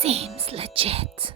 Seems legit.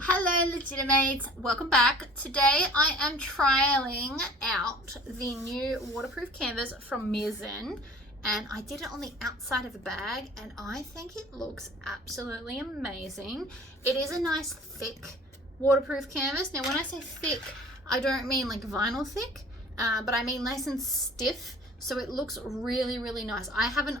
Hello Legitimates, welcome back. Today I am trialing out the new waterproof canvas from Vixen, and I did it on the outside of the bag and I think it looks absolutely amazing. It is a nice thick waterproof canvas. Now when I say thick, I don't mean like vinyl thick, but I mean nice and stiff, so it looks really, really nice. I haven't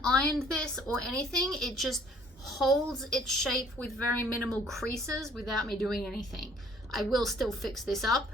ironed this or anything, it just holds its shape with very minimal creases without me doing anything. I will still fix this up,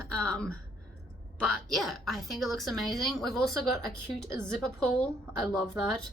but yeah, I think it looks amazing. We've also got a cute zipper pull. I love that.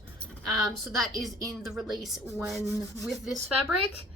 So that is in the release with this fabric.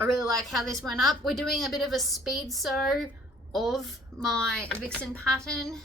I really like how this went up. We're doing a bit of a speed sew of my Vixen pattern,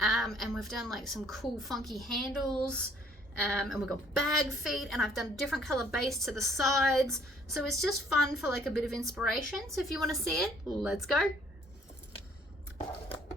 and we've done like some cool funky handles. And we've got bag feet, and I've done a different color base to the sides. So it's just fun for like a bit of inspiration. So if you want to see it, let's go.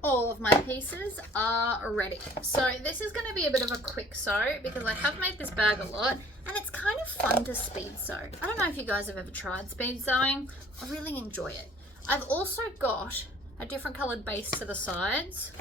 All of my pieces are ready. So this is going to be a bit of a quick sew because I have made this bag a lot and it's kind of fun to speed sew. I don't know if you guys have ever tried speed sewing. I really enjoy it. I've also got a different colored base to the sides.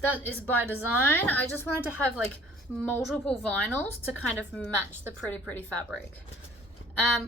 That is by design. I just wanted to have like multiple vinyls to kind of match the pretty fabric.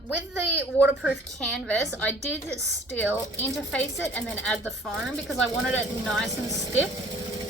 With the waterproof canvas, I did still interface it and then add the foam because I wanted it nice and stiff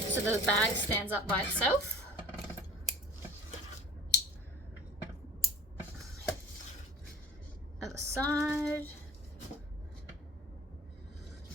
so the bag stands up by itself. Other side.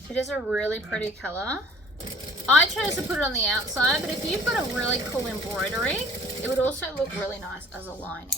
It is a really pretty color. I chose to put it on the outside, but if you've got a really cool embroidery, it would also look really nice as a lining.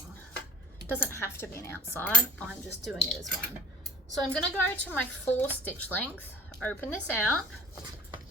It doesn't have to be an outside, I'm just doing it as one. So I'm going to go to my 4 stitch length, open this out,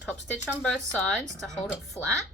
top stitch on both sides to hold it flat.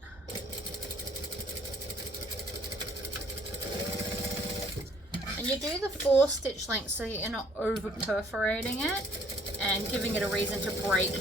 And you do the 4 stitch length so you're not over perforating it and giving it a reason to break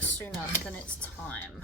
sooner than it's time.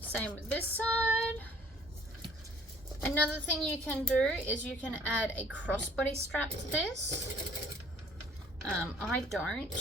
Same with this side. Another thing you can do is you can add a crossbody strap to this. I don't.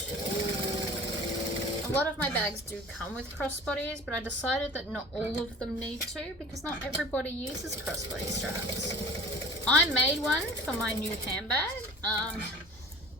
A lot of my bags do come with crossbodies, but I decided that not all of them need to because not everybody uses crossbody straps. I made one for my new handbag,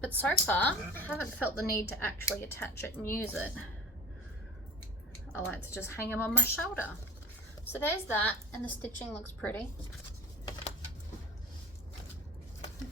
but so far I haven't felt the need to actually attach it and use it. I like to just hang them on my shoulder. So there's that, and the stitching looks pretty.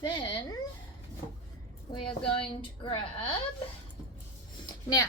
Then we are going to grab, now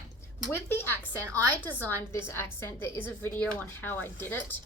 with the accent, I designed this accent. There is a video on how I did it.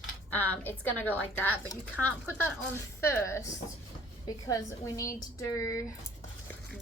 It's gonna go like that, but you can't put that on first because we need to do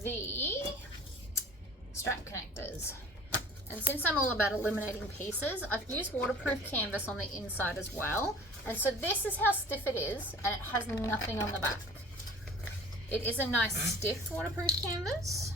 the strap connectors. And since I'm all about eliminating pieces, I've used waterproof canvas on the inside as well. And so this is how stiff it is, and it has nothing on the back. It is a nice stiff waterproof canvas.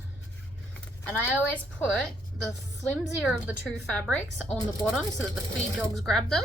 And I always put the flimsier of the 2 fabrics on the bottom so that the feed dogs grab them.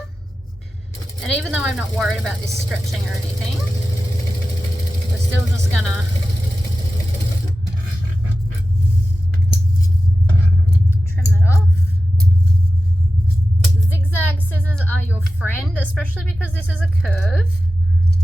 And even though I'm not worried about this stretching or anything, we're still just gonna scissors are your friend, especially because this is a curve.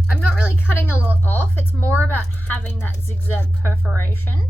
I'm not really cutting a lot off, it's more about having that zigzag perforation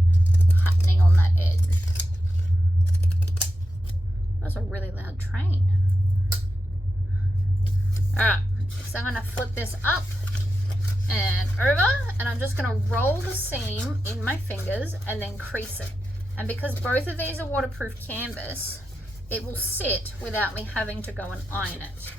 happening on that edge. That was a really loud train. Alright, so I'm going to flip this up and over, and I'm just going to roll the seam in my fingers and then crease it. And because both of these are waterproof canvas, it will sit without me having to go and iron it.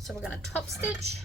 So we're going to top stitch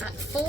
at 4.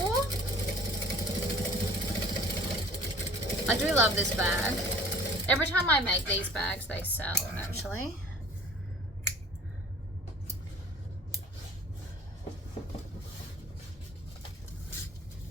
I do love this bag. Every time I make these bags, they sell actually.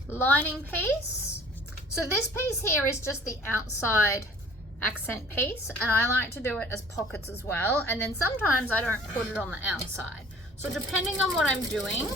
Lining piece. So this piece here is just the outside accent piece, and I like to do it as pockets as well, and then sometimes I don't put it on the outside. So depending on what I'm doing,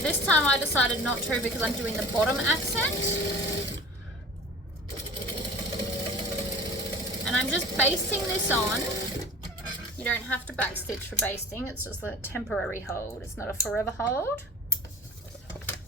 this time I decided not to because I'm doing the bottom accent. just basting this on. You don't have to backstitch for basting. It's just a temporary hold. It's not a forever hold.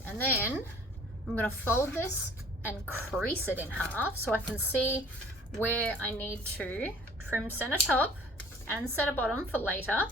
And then I'm going to fold this and crease it in half so I can see where I need to trim center top and center bottom for later.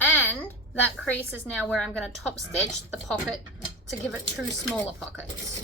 And that crease is now where I'm going to top stitch the pocket to give it 2 smaller pockets.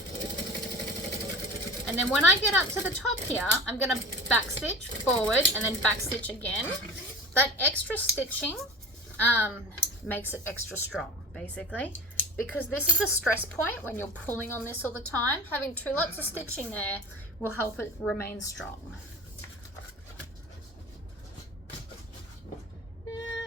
And then when I get up to the top here, I'm going to backstitch forward and then backstitch again. That extra stitching makes it extra strong, basically, because this is a stress point when you're pulling on this all the time. Having 2 lots of stitching there will help it remain strong.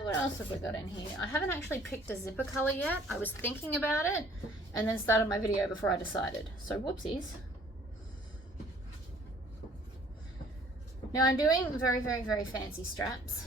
What else have we got in here? I haven't actually picked a zipper color yet. I was thinking about it and then started my video before I decided. So whoopsies. Now I'm doing very, very, very fancy straps.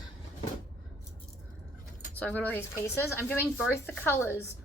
So I've got all these pieces. I'm doing both the colors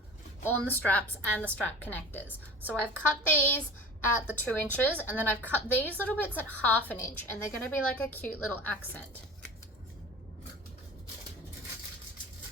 on the straps and the strap connectors. So I've cut these at the 2 inches and then I've cut these little bits at 1/2 inch, and they're going to be like a cute little accent.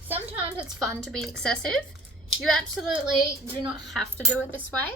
Sometimes it's fun to be excessive. You absolutely do not have to do it this way,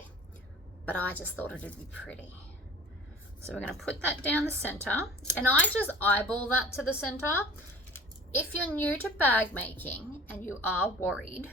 but I just thought it'd be pretty. So we're going to put that down the center, and I just eyeball that to the center. If you're new to bag making and you are worried,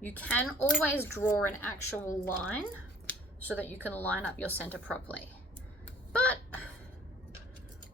you can always draw an actual line so that you can line up your center properly. But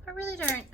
I really don't.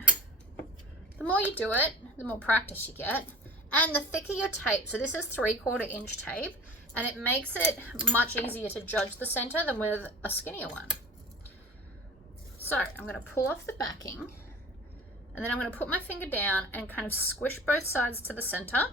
The more you do it, the more practice you get. And the thicker your tape, so this is 3/4 inch tape, and it makes it much easier to judge the center than with a skinnier one. So I'm going to pull off the backing, and then I'm going to put my finger down and kind of squish both sides to the center.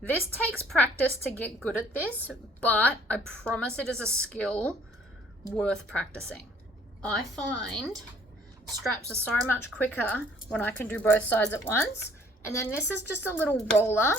This takes practice to get good at this, but I promise it is a skill worth practicing. I find straps are so much quicker when I can do both sides at once. And then this is just a little roller.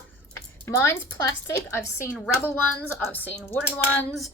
Mine's plastic. I've seen rubber ones. I've seen wooden ones.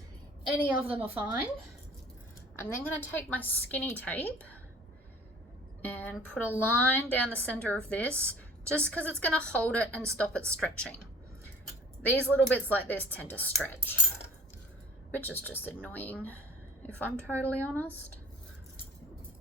Any of them are fine. I'm then going to take my skinny tape and put a line down the center of this, just because it's going to hold it and stop it stretching. These little bits like this tend to stretch, which is just annoying, if I'm totally honest.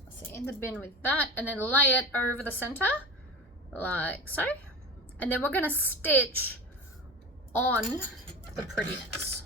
So in the bin with that, and then lay it over the center, like so. And then we're going to stitch on the prettiness.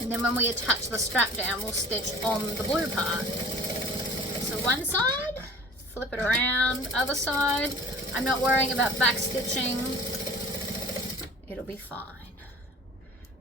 And then when we attach the strap down, we'll stitch on the blue part. So one side, flip it around, other side. I'm not worrying about back stitching. It'll be fine.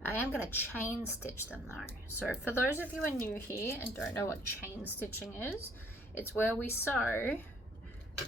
I am going to chain stitch them though. So for those of you who are new here and don't know what chain stitching is, it's where we sew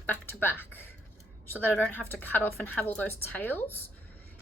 back to back so that I don't have to cut off and have all those tails.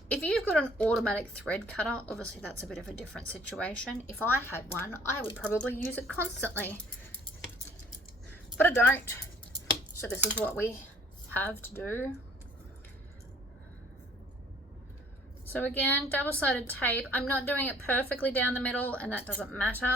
If you've got an automatic thread cutter, obviously that's a bit of a different situation. If I had one, I would probably use it constantly, but I don't. So this is what we have to do. So again, double-sided tape. I'm not doing it perfectly down the middle, and that doesn't matter.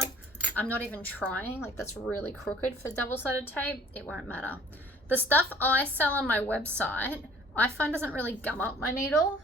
I'm not even trying, like that's really crooked for double-sided tape. It won't matter. The stuff I sell on my website, I find doesn't really gum up my needle.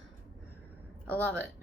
I love it.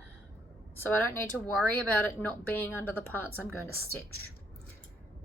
So I don't need to worry about it not being under the parts I'm going to stitch.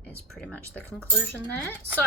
Is pretty much the conclusion there. So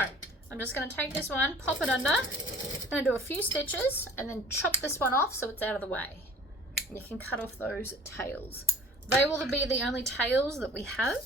I'm just going to take this one, pop it under. I'm going to do a few stitches and then chop this one off so it's out of the way. And you can cut off those tails. They will be the only tails that we have.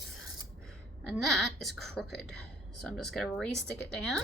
And that is crooked. So I'm just going to re-stick it down.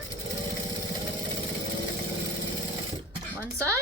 One side.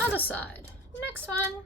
Other side. Next one.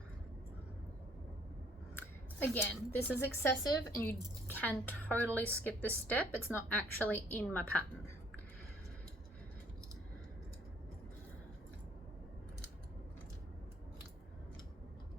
Again, this is excessive and you can totally skip this step. It's not actually in my pattern.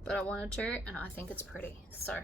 But I wanted to, and I think it's pretty. So,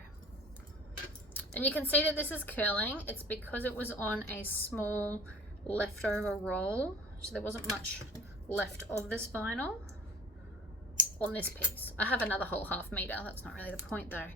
and you can see that this is curling. It's because it was on a small leftover roll, so there wasn't much left of this vinyl on this piece. I have another whole 1/2 meter. That's not really the point though.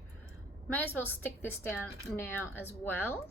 May as well stick this down now as well.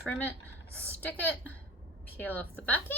trim it, stick it, peel off the backing,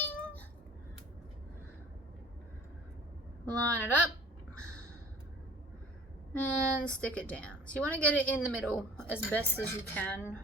line it up, and stick it down. So you want to get it in the middle as best as you can.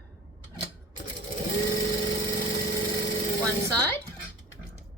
One side.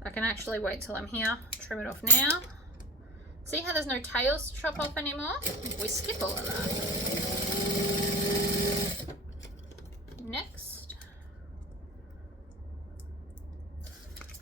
I can actually wait till I'm here, trim it off now. See how there's no tails to chop off anymore? We skip all of that. Next.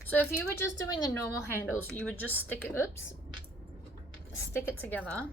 So if you were just doing the normal handles, you would just stick it together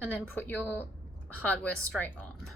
and then put your hardware straight on.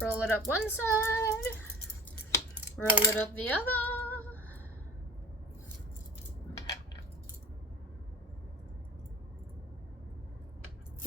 Roll it up one side, roll it up the other.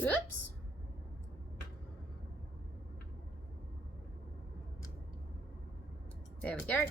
Oops. There we go.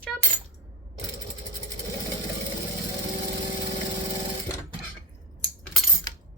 Chop.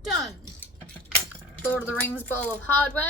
Done. Lord of the Rings bowl of hardware.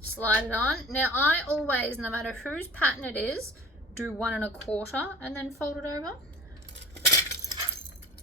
Slide it on. Now I always, no matter whose pattern it is, do 1 1/4 and then fold it over.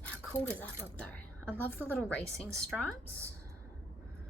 How cool does that look though? I love the little racing stripes.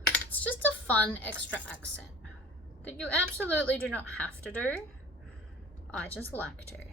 It's just a fun extra accent that you absolutely do not have to do. I just like to.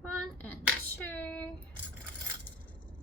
1 and 2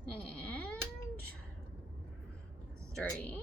and 3.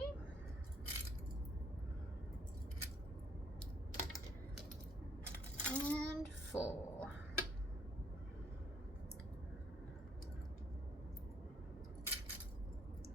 And 4.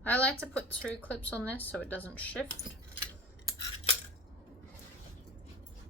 I like to put 2 clips on this so it doesn't shift.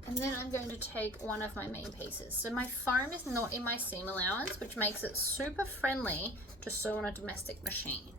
And then I'm going to take one of my main pieces. So my foam is not in my seam allowance, which makes it super friendly to sew on a domestic machine.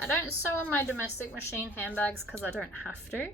I don't sew on my domestic machine handbags because I don't have to.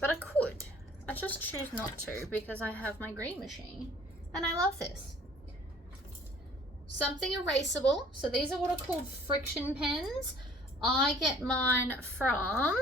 But I could. I just choose not to because I have my green machine and I love this. Something erasable. So these are what are called friction pens. I get mine from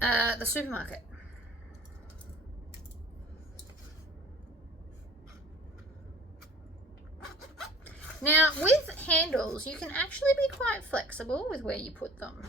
the supermarket. Now with handles, you can actually be quite flexible with where you put them.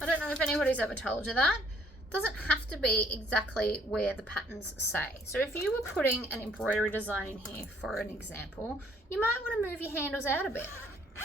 I don't know if anybody's ever told you that. It doesn't have to be exactly where the patterns say. So if you were putting an embroidery design in here, for an example, you might want to move your handles out a bit.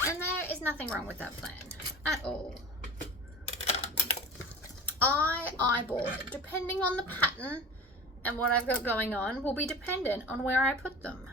And there is nothing wrong with that plan at all. I eyeball it. Depending on the pattern and what I've got going on will be dependent on where I put them.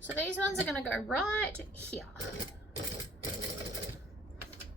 So these ones are going to go right here.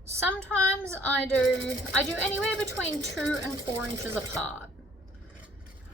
Sometimes I do anywhere between 2 and 4 inches apart.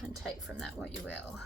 And take from that what you will.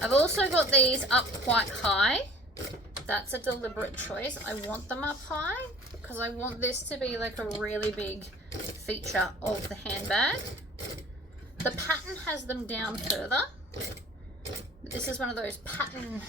I've also got these up quite high. That's a deliberate choice. I want them up high because I want this to be like a really big feature of the handbag. The pattern has them down further. This is one of those pattern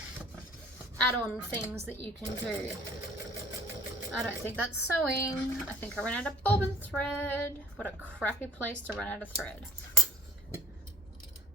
add-on things that you can do. I don't think that's sewing. I think I ran out of bobbin thread. What a crappy place to run out of thread. It's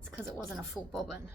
because it wasn't a full bobbin.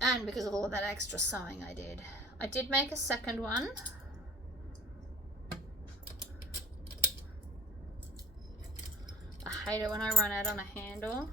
And because of all of that extra sewing I did. I did make a second one. I hate it when I run out on a handle.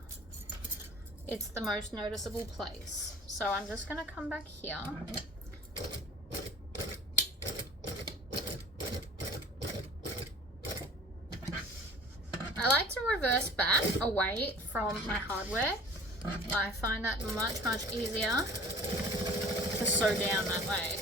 It's the most noticeable place. So I'm just going to come back here. I like to reverse back away from my hardware. I find that much easier to sew down that way.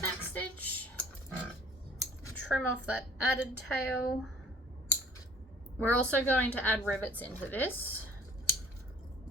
Back stitch. Trim off that added tail. We're also going to add rivets into this,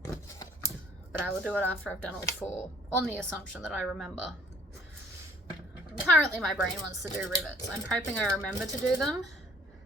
but I will do it after I've done all 4, on the assumption that I remember. Currently my brain wants to do rivets. I'm hoping I remember to do them.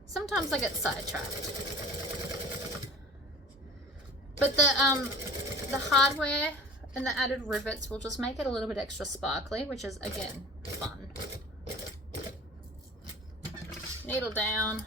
Sometimes I get sidetracked. But the hardware and the added rivets will just make it a little bit extra sparkly, which is, again, fun. Needle down,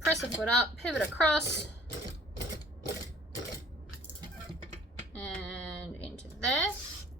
press a foot up, pivot across, and into there,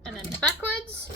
and then backwards.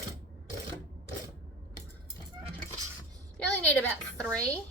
You only need about 3.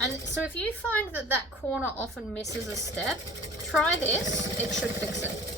And so if you find that that corner often misses a step, try this. It should fix it.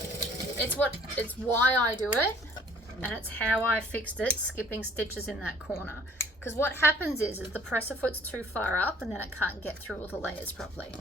It's why I do it, and it's how I fixed it, skipping stitches in that corner. Because what happens is the presser foot's too far up, and then it can't get through all the layers properly.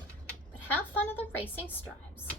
But how fun are the racing stripes?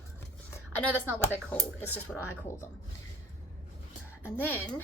I know that's not what they're called. It's just what I call them. And then,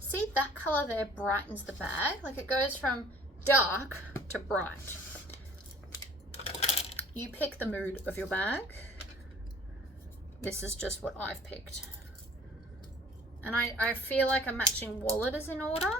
see that color there brightens the bag? Like it goes from dark to bright. You pick the mood of your bag. This is just what I've picked. And I feel like a matching wallet is in order.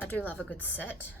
I do love a good set.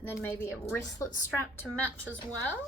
And then maybe a wristlet strap to match as well.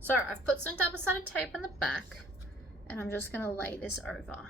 So I've put some double-sided tape on the back, and I'm just gonna lay this over.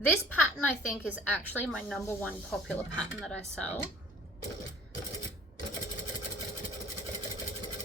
This pattern I think is actually my #1 popular pattern that I sell.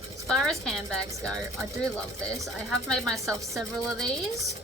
As far as handbags go, I do love this. I have made myself several of these.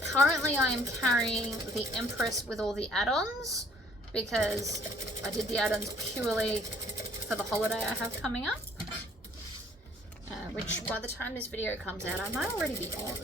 Currently I am carrying the Empress with all the add-ons because I did the add-ons purely for the holiday I have coming up. Which by the time this video comes out, I might already be on.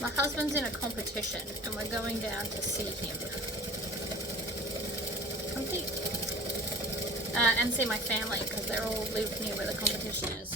My husband's in a competition and we're going down to see him compete. And see my family because they all live near where the competition is.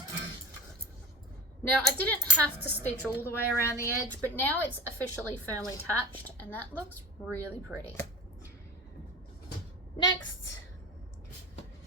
Now I didn't have to stitch all the way around the edge, but now it's officially firmly attached and that looks really pretty. Next,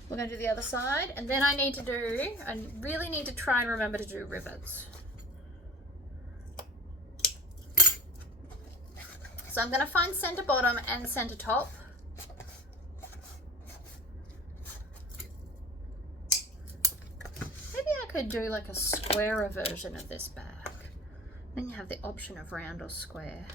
we're going to do the other side, and then I really need to try and remember to do rivets. So I'm going to find center bottom and center top. Maybe I could do like a squarer version of this bag. Then you have the option of round or square.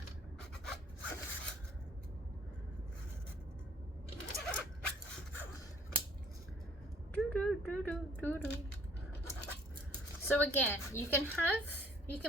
So again, you can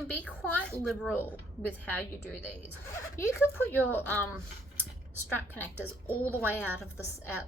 be quite liberal with how you do these. You could put your strap connectors all the way out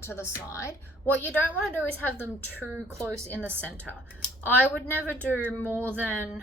to the side. What you don't want to do is have them too close in the center. I would never do more than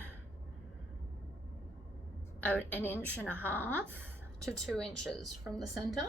an 1.5 to 2 inches from the center.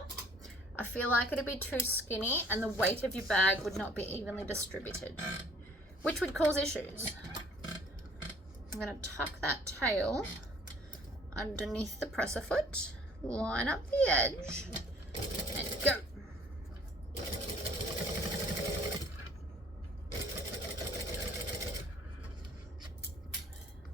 I feel like it'd be too skinny and the weight of your bag would not be evenly distributed, which would cause issues. I'm going to tuck that tail underneath the presser foot, line up the edge, and go.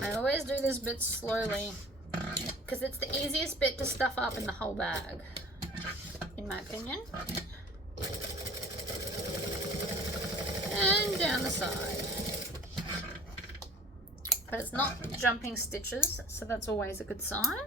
I always do this bit slowly because it's the easiest bit to stuff up in the whole bag, in my opinion. And down the side. But it's not jumping stitches, so that's always a good sign.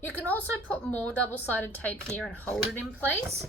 You can also put more double-sided tape here and hold it in place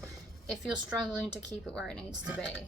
if you're struggling to keep it where it needs to be.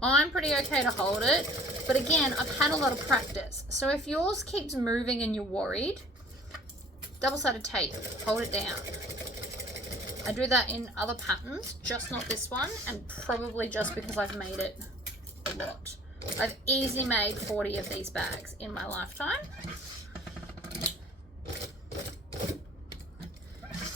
I'm pretty okay to hold it, but again, I've had a lot of practice. So if yours keeps moving and you're worried, double-sided tape, hold it down. I do that in other patterns, just not this one, and probably just because I've made it a lot. I've easily made 40 of these bags in my lifetime.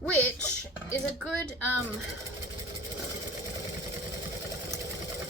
Which is a good,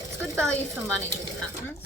it's good value for money with patterns.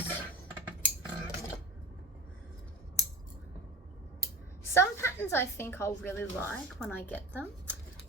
Some patterns I think I'll really like when I get them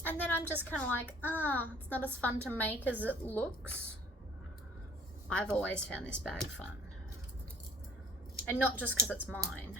And then I'm just kind of like, it's not as fun to make as it looks. I've always found this bag fun. And not just because it's mine.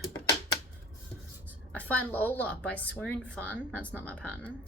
I find Lola by Swoon fun. That's not my pattern.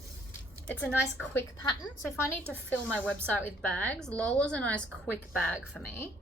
It's a nice quick pattern. So if I need to fill my website with bags, Lola's a nice quick bag for me.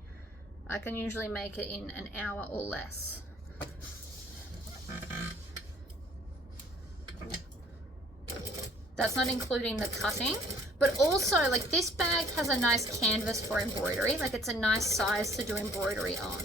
I can usually make it in an hour or less. That's not including the cutting, but also like this bag has a nice canvas for embroidery. Like it's a nice size to do embroidery on.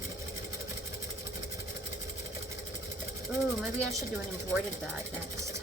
Ooh, maybe I should do an embroidered bag next.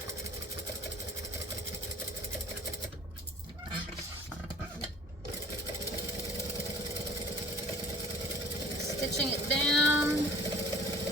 Stitching it down.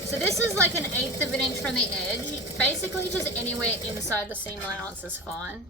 So this is like an 1/8 of an inch from the edge. Basically just anywhere inside the seam allowance is fine.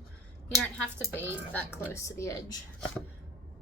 You don't have to be that close to the edge.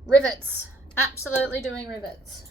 Rivets. Absolutely doing rivets.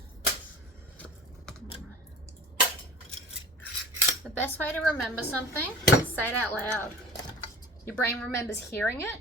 The best way to remember something is say it out loud. Your brain remembers hearing it.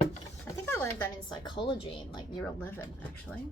I think I learned that in psychology in like year 11 actually.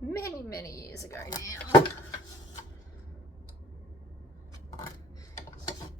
Many, many years ago now.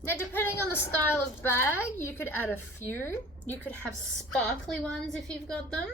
Now depending on the style of bag, you could add a few. You could have sparkly ones if you've got them.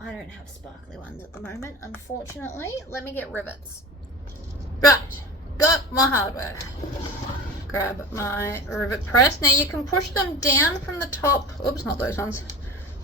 I don't have sparkly ones at the moment, unfortunately. Let me get rivets. Right, got my hardware. Grab my rivet press. Now you can push them down from the top. Oops, not those ones.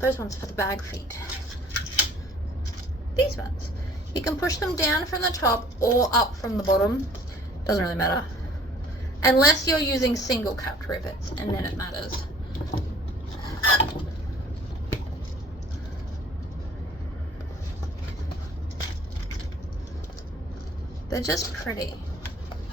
Those ones for the bag feet. These ones. You can push them down from the top or up from the bottom. Doesn't really matter. Unless you're using single capped rivets, and then it matters. They're just pretty.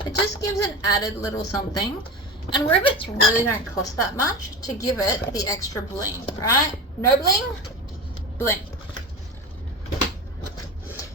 It just gives an added little something. And rivets really don't cost that much to give it the extra bling, right? No bling? Bling.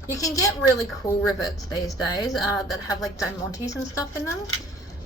You can get really cool rivets these days that have like diamantes and stuff in them.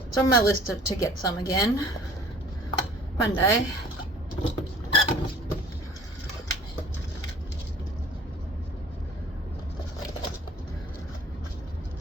It's on my list to get some again one day.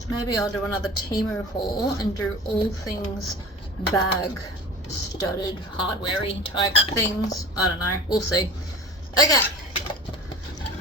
Maybe I'll do another Temu haul and do all things bag studded hardware-y type things. I don't know, we'll see. Okay,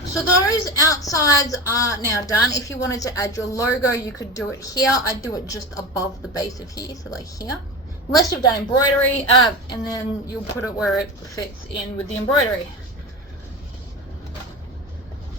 so those outsides are now done. If you wanted to add your logo, you could do it here. I'd do it just above the base of here, so like here. Unless you've done embroidery, and then you'll put it where it fits in with the embroidery.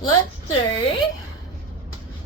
Let's do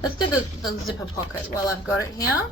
the zipper pocket while I've got it here.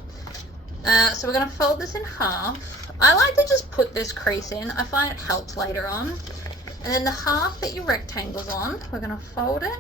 So we're going to fold this in half. I like to just put this crease in. I find it helps later on. And then the half that your rectangle's on, we're going to fold it.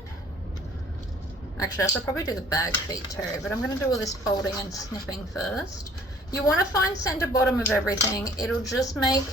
Actually, I should probably do the bag feet too, but I'm going to do all this folding and snipping first. You want to find center bottom of everything. It'll just make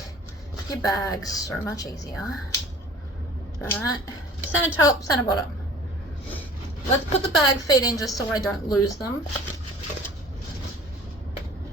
your bag so much easier. Right, center top, center bottom. Let's put the bag feet in just so I don't lose them.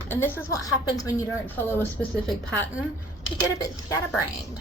And this is what happens when you don't follow a specific pattern. You get a bit scatterbrained,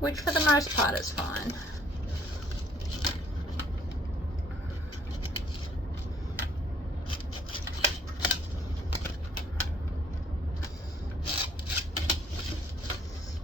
which for the most part is fine.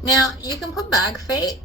Now you can put bag feet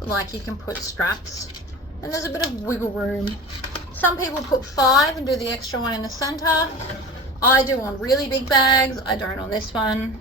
like you can put straps, and there's a bit of wiggle room. Some people put 5 and do the extra one in the center. I do on really big bags. I don't on this one.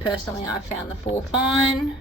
Personally, I found the 4 fine.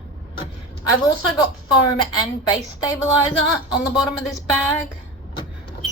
I've also got foam and base stabilizer on the bottom of this bag,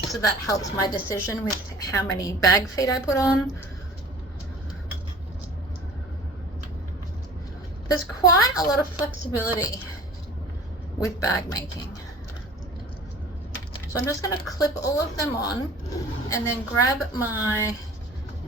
so that helps my decision with how many bag feet I put on. There's quite a lot of flexibility with bag making. So I'm just going to clip all of them on and then grab my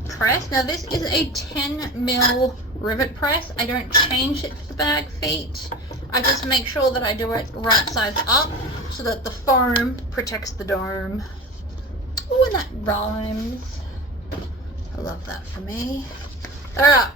press. Now this is a 10mm rivet press. I don't change it for the bag feet. I just make sure that I do it right sides up so that the foam protects the dome. Oh, and that rhymes. I love that for me. Alright.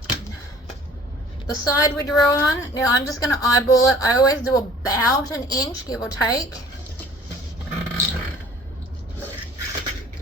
the side we drew on. Now I'm just going to eyeball it. I always do about an inch, give or take.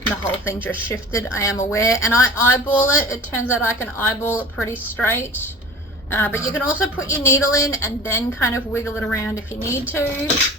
The whole thing just shifted, I am aware, and I eyeball it. It turns out I can eyeball it pretty straight, but you can also put your needle in and then kind of wiggle it around if you need to.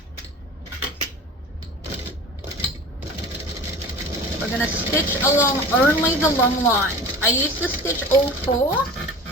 We're going to stitch along only the long lines. I used to stitch all four.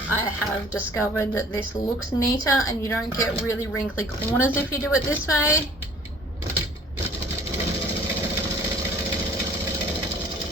I have discovered that this looks neater and you don't get really wrinkly corners if you do it this way.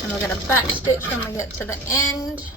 And we're going to back stitch when we get to the end.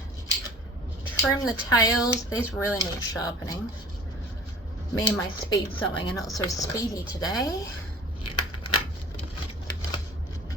Trim the tails. These really need sharpening. Me and my speed sewing are not so speedy today.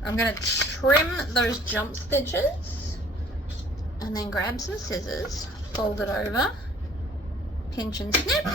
I'm going to trim those jump stitches and then grab some scissors, fold it over, pinch and snip.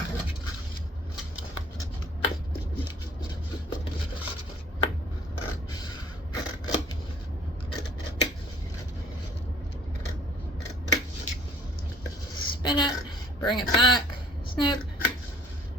Spin it, bring it back, snip.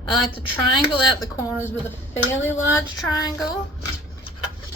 I like to triangle out the corners with a fairly large triangle.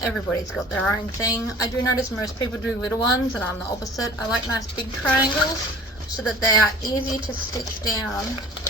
Everybody's got their own thing. I do notice most people do little ones and I'm the opposite. I like nice big triangles so that they are easy to stitch down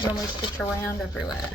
when we stitch around everywhere.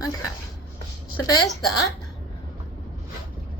Okay, so there's that.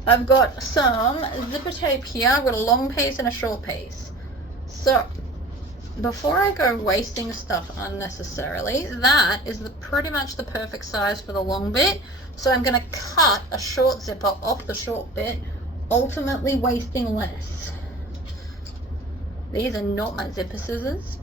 I've got some zipper tape here. I've got a long piece and a short piece. So before I go wasting stuff unnecessarily, that is pretty much the perfect size for the long bit. So I'm going to cut a short zipper off the short bit, ultimately wasting less. These are not my zipper scissors,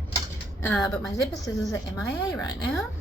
but my zipper scissors are MIA right now.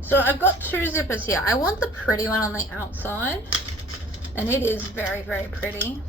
So I've got two zippers here. I want the pretty one on the outside, and it is very, very pretty.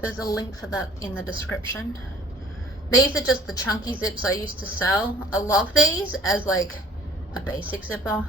There's a link for that in the description. These are just the chunky zips I used to sell. I love these as like a basic zipper.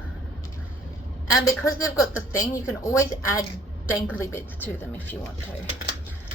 And because they've got the thing, you can always add dangly bits to them if you want to.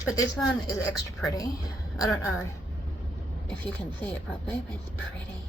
But this one is extra pretty. I don't know if you can see it properly, but it's pretty.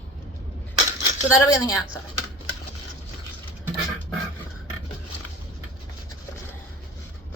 So that'll be on the outside.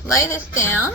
Lay this down.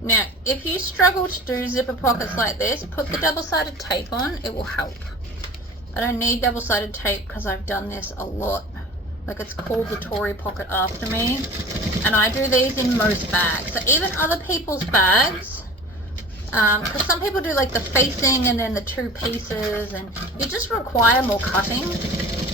Now, if you struggle to do zipper pockets like this, put the double-sided tape on. It will help. I don't need double-sided tape because I've done this a lot. Like, it's called the Tory pocket after me. And I do these in most bags. So even other people's bags, because some people do like the facing and then the two pieces, and you just require more cutting.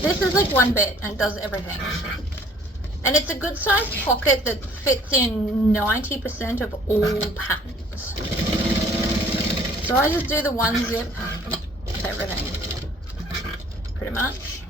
This is like one bit and does everything. And it's a good sized pocket that fits in 90% of all patterns. So I just do the one zip to everything, pretty much.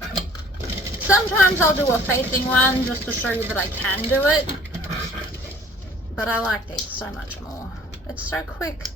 Sometimes I'll do a facing one just to show you that I can do it. But I like these so much more. It's so quick.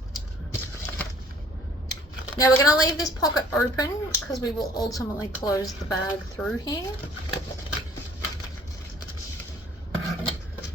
Now we're going to leave this pocket open because we will ultimately close the bag through here.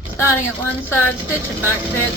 Starting at one side, stitch and back stitch,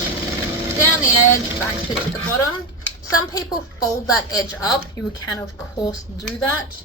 down the edge, back stitch at the bottom. Some people fold that edge up. You can of course do that,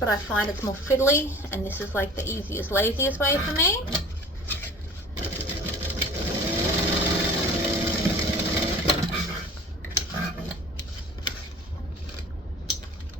but I find it's more fiddly, and this is like the easiest, laziest way for me.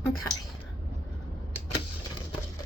Okay.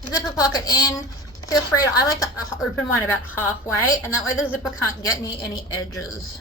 Zipper pocket in. Feel free to, I like to open mine about halfway, and that way the zipper can't get near any edges.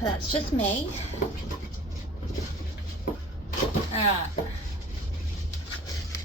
That's just me. Alright.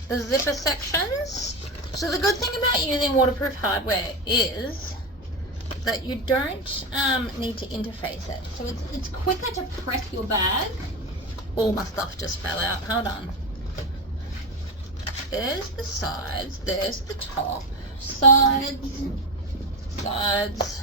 The zipper sections. So the good thing about using waterproof hardware is that you don't need to interface it. So it's quicker to press your bag. All my stuff just fell out. Hold on. There's the sides, there's the top, sides, sides.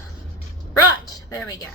Right, there we go.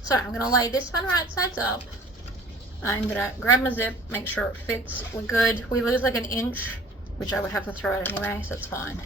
So I'm going to lay this one right sides up. I'm going to grab my zip, make sure it fits. We're good. We lose like an inch, which I would have to throw out anyway, so it's fine.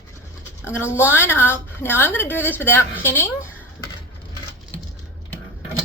I'm going to line up. Now I'm going to do this without pinning,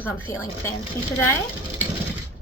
because I'm feeling fancy today,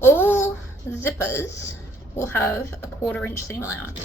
all zippers will have a 1/4 inch seam allowance.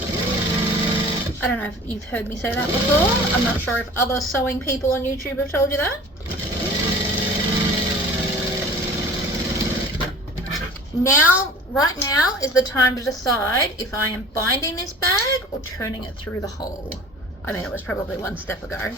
I don't know if you've heard me say that before. I'm not sure if other sewing people on YouTube have told you that. Now, right now is the time to decide if I am binding this bag or turning it through the hole. I mean, it was probably one step ago.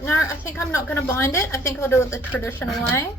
No, I think I'm not going to bind it. I think I'll do it the traditional way.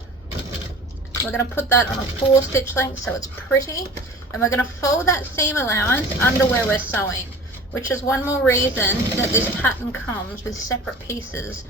We're going to put that on a 4 stitch length so it's pretty. And we're going to fold that seam allowance under where we're sewing, which is one more reason that this pattern comes with separate pieces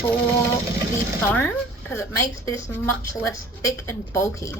for the foam, because it makes this much less thick and bulky.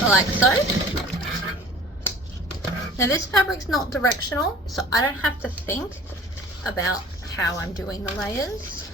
Like so. Now this fabric's not directional, so I don't have to think about how I'm doing the layers.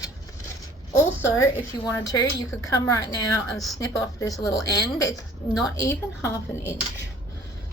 Also, if you wanted to, you could come right now and snip off this little end. It's not even 1/2 inch.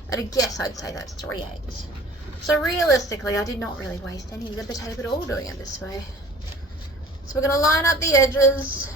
At a guess, I'd say that's 3/8. So realistically, I did not really waste any zipper tape at all doing it this way. So we're going to line up the edges.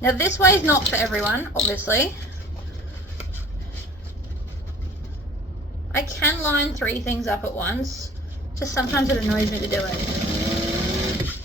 Now this way is not for everyone, obviously. I can line 3 things up at once, just sometimes it annoys me to do it.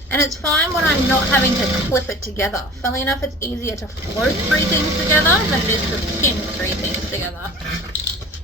And it's fine when I'm not having to clip it together. Funnily enough, it's easier to float 3 things together than it is to pin 3 things together.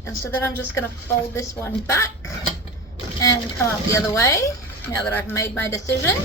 And so then I'm just going to fold this one back and come up the other way, now that I've made my decision.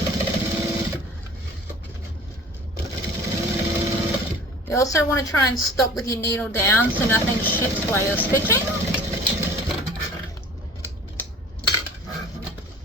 You also want to try and stop with your needle down so nothing shifts while you're stitching.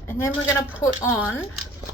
And then we're going to put on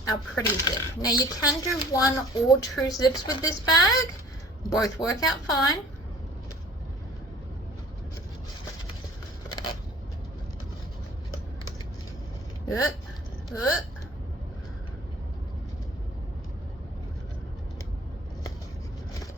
our pretty zip. Now you can do 1 or 2 zips with this bag. Both work out fine.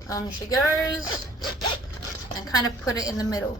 On she goes, and kind of put it in the middle.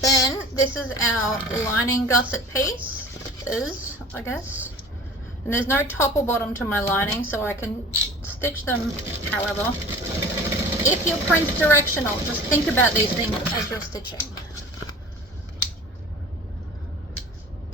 Then this is our lining gusset piece, I guess. And there's no top or bottom to my lining, so I can stitch them however. If your print's directional, just think about these things as you're stitching.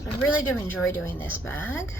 I really do enjoy doing this bag.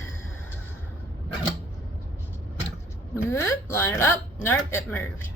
Line it up. Nope, it moved.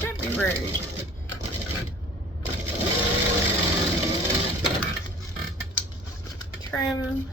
Don't be rude. Trim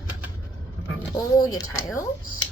all your tails.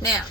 Now,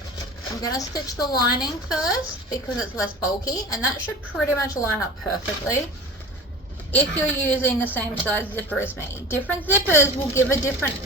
I'm going to stitch the lining first because it's less bulky, and that should pretty much line up perfectly if you're using the same size zipper as me. Different zippers will give a different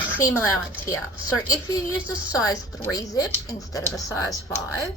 seam allowance here. So if you use a size 3 zip instead of a size 5,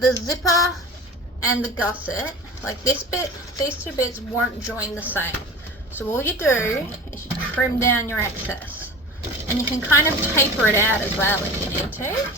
the zipper and the gusset, like this bit, these 2 bits won't join the same. So all you do is you trim down your excess. And you can kind of taper it out as well if you need to.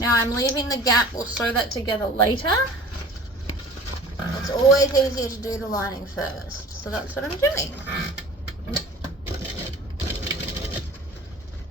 Now I'm leaving the gap, we'll sew that together later. It's always easier to do the lining first, so that's what I'm doing.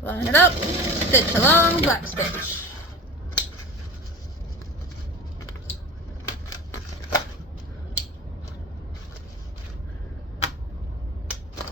Line it up, stitch along, black stitch.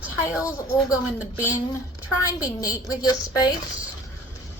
Tails all go in the bin. Try and be neat with your space.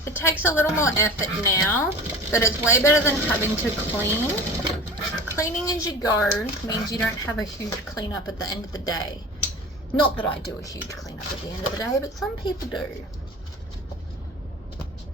It takes a little more effort now, but it's way better than having to clean. Cleaning as you go means you don't have a huge cleanup at the end of the day. Not that I do a huge cleanup at the end of the day, but some people do.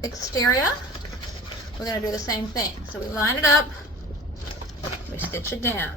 Exterior, we're going to do the same thing. So we line it up, we stitch it down.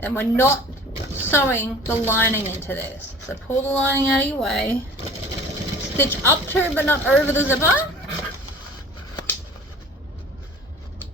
And we're not sewing the lining into this. So pull the lining out of your way, stitch up to but not over the zipper.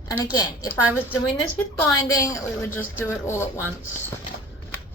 And again, if I was doing this with binding, we would just do it all at once.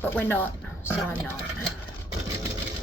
But we're not, so I'm not.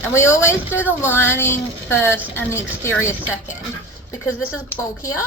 And we always do the lining first and the exterior second, because this is bulkier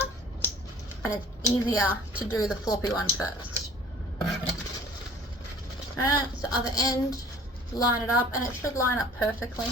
and it's easier to do the floppy one first. Alright, so other end, line it up, and it should line up perfectly.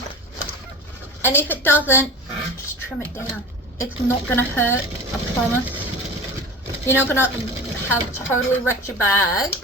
And if it doesn't, just trim it down. It's not going to hurt, I promise. You're not going to have totally wrecked your bag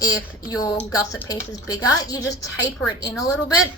if your gusset piece is bigger. You just taper it in a little bit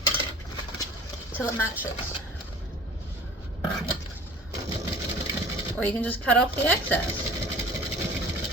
till it matches. Or you can just cut off the excess.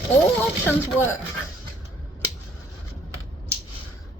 All options work.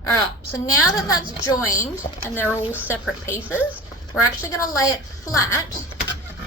Alright, so now that that's joined and they're all separate pieces, we're actually going to lay it flat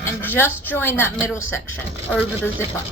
and just join that middle section over the zipper.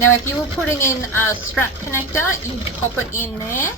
Now if you were putting in a strap connector, you'd pop it in there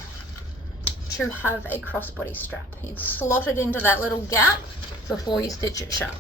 to have a crossbody strap. You'd slot it into that little gap before you stitch it shut.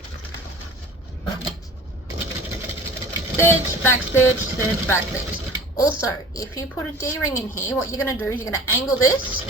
Stitch, back stitch, stitch, back stitch. Also, if you put a D-ring in here, what you're going to do is you're going to angle this,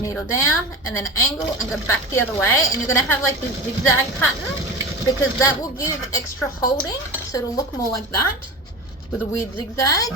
needle down, and then angle and go back the other way, and you're going to have like this zigzag pattern, because that will give extra holding, so it'll look more like that with a weird zigzag,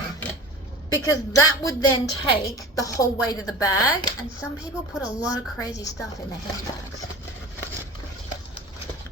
because that would then take the whole weight of the bag, and some people put a lot of crazy stuff in their handbags.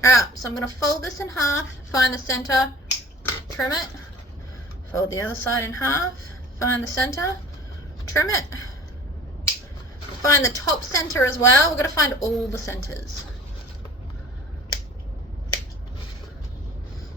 Alright, so I'm going to fold this in half, find the center, trim it, fold the other side in half, find the center, trim it, find the top center as well. We're going to find all the centers.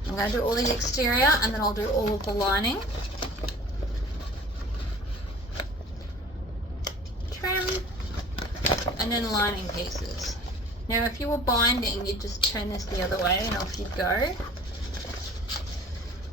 I'm going to do all the exterior and then I'll do all of the lining. Trim, and then lining pieces. Now if you were binding, you'd just turn this the other way and off you'd go.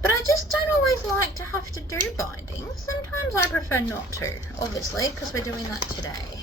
But I just don't always like to have to do binding. Sometimes I prefer not to, obviously, because we're doing that today.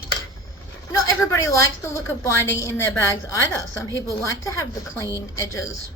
Not everybody likes the look of binding in their bags either. Some people like to have the clean edges.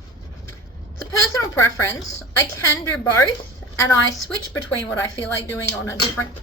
It's a personal preference. I can do both, and I switch between what I feel like doing on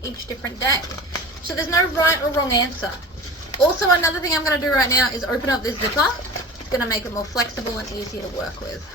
each different day. So there's no right or wrong answer. Also, another thing I'm going to do right now is open up this zipper. It's going to make it more flexible and easier to work with.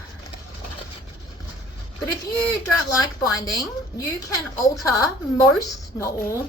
But if you don't like binding, you can alter most, not all,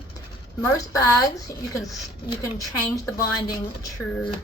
most bags. You can change the binding to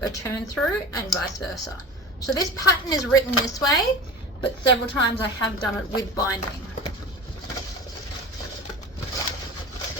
a turn through and vice versa. So this pattern is written this way, but several times I have done it with binding.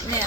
Now,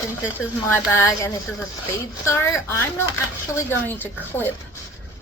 since this is my bag and this is a speed sew, I'm not actually going to clip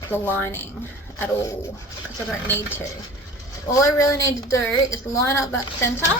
the lining at all because I don't need to. All I really need to do is line up that center.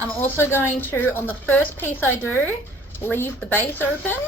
I'm also going to, on the first piece I do, leave the base open.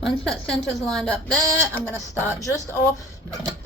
Once that center's lined up there, I'm going to start just off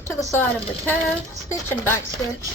to the side of the curve, stitch and back stitch,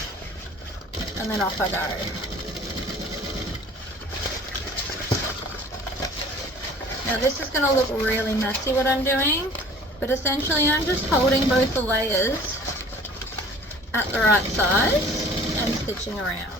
and then off I go. Now this is going to look really messy what I'm doing, but essentially I'm just holding both the layers at the right size and stitching around.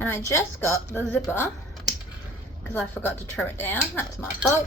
And I just got the zipper because I forgot to trim it down. That's my fault.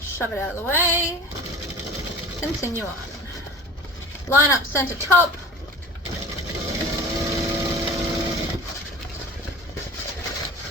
Shove it out of the way. Continue on. Line up center top.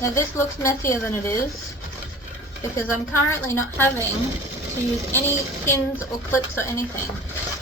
Now this looks messier than it is because I'm currently not having to use any pins or clips or anything.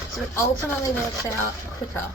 So it ultimately works out quicker,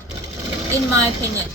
in my opinion.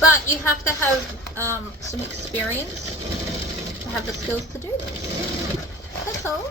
But you have to have some experience to have the skills to do this. That's all.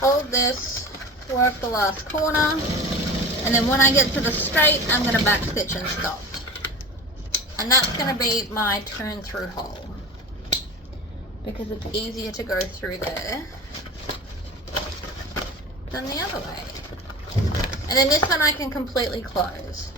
Hold this, work the last corner, and then when I get to the straight, I'm going to back stitch and stop. And that's going to be my turn through hole because it's easier to go through there than the other way. And then this one I can completely close.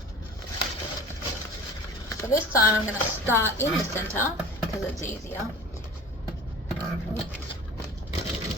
So this time I'm going to start in the center because it's easier.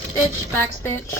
Stitch, back stitch.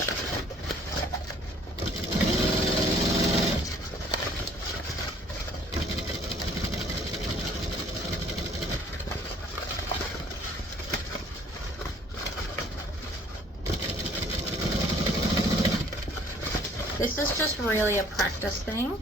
This is just really a practice thing.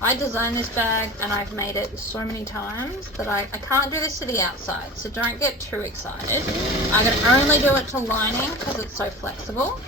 I designed this bag and I've made it so many times that I can't do this to the outside, so don't get too excited. I can only do it to lining because it's so flexible.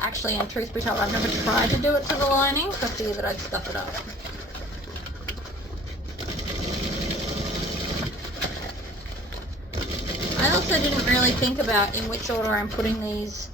Actually, and truth be told, I've never tried to do it to the lining for fear that I'd stuff it up. I also didn't really think about in which order I'm putting these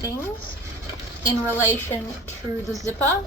things in relation to the zipper.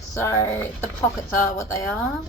So the pockets are what they are.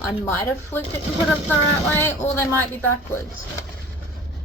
I might have flipped it and put it the right way, or they might be backwards.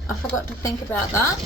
I forgot to think about that.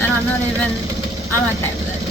And I'm okay with it.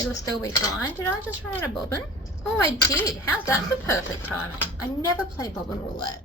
It'll still be fine. Did I just run out of bobbin? Oh, I did. How's that for perfect timing? I never play bobbin roulette.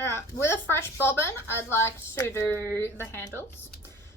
Alright, with a fresh bobbin, I'd like to do the handles.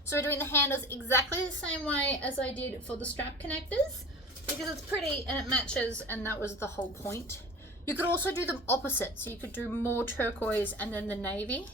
So we're doing the handles exactly the same way as I did for the strap connectors, because it's pretty and it matches, and that was the whole point. You could also do them opposite, so you could do more turquoise and then the navy.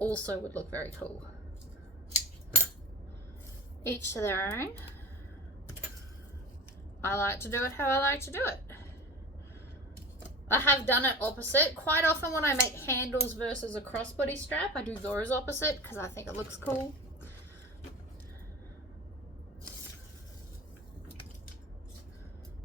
Also would look very cool. Each to their own. I like to do it how I like to do it. I have done it opposite. Quite often when I make handles versus a crossbody strap, I do those opposite because I think it looks cool.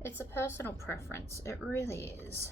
It's a personal preference. It really is.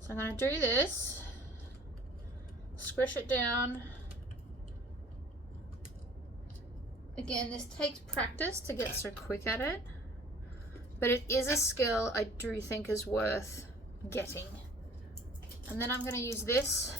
So I'm going to do this. Squish it down. Again, this takes practice to get so quick at it, but it is a skill I do think is worth getting. And then I'm going to use this,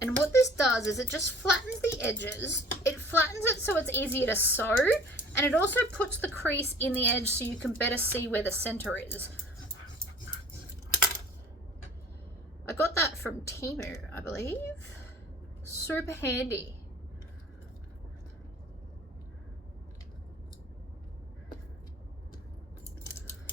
and what this does is it just flattens the edges. It flattens it so it's easier to sew, and it also puts the crease in the edge so you can better see where the center is. I got that from Temu, I believe. Super handy.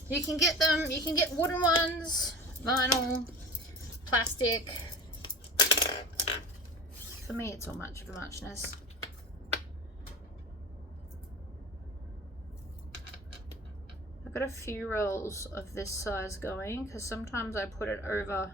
You can get them, you can get wooden ones, vinyl, plastic. For me, it's all much of a muchness. I've got a few rolls of this size going because sometimes I put it over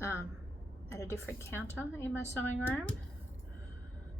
at a different counter in my sewing room,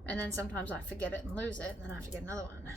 and then sometimes I forget it and lose it, and then I have to get another one.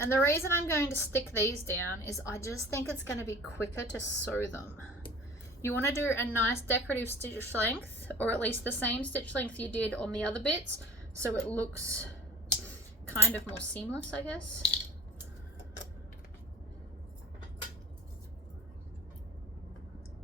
And the reason I'm going to stick these down is I just think it's going to be quicker to sew them. You want to do a nice decorative stitch length, or at least the same stitch length you did on the other bits, so it looks kind of more seamless, I guess.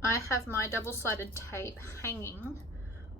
I have my double-sided tape hanging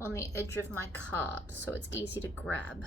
on the edge of my cart, so it's easy to grab.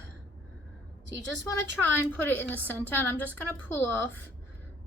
So you just want to try and put it in the center, and I'm just going to pull off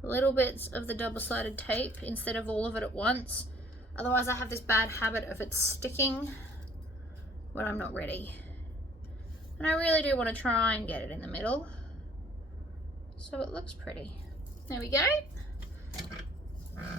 little bits of the double-sided tape instead of all of it at once. Otherwise I have this bad habit of it sticking when I'm not ready. And I really do want to try and get it in the middle so it looks pretty. There we go.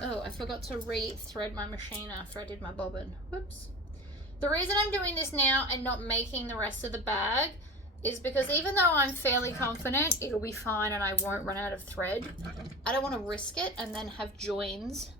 Oh, I forgot to re-thread my machine after I did my bobbin. Whoops. The reason I'm doing this now and not making the rest of the bag is because even though I'm fairly confident it'll be fine and I won't run out of thread, I don't want to risk it and then have joins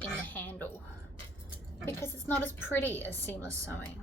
in the handle, because it's not as pretty as seamless sewing.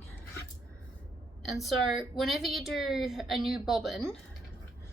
And so whenever you do a new bobbin,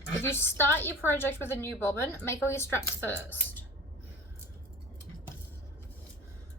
if you start your project with a new bobbin, make all your straps first.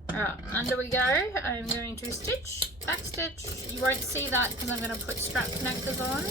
Alright, under we go. I'm going to stitch, back stitch. You won't see that because I'm going to put strap connectors on.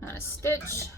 I'm going to stitch.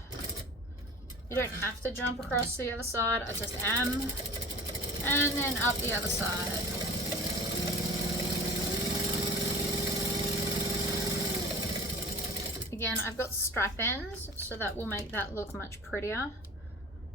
You don't have to jump across to the other side, I just am. And then up the other side. Again, I've got strap ends, so that will make that look much prettier.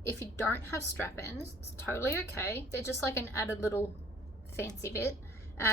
If you don't have strap ends, it's totally okay. They're just like an added little fancy bit.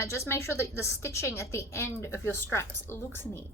Just make sure that the stitching at the end of your straps looks neat.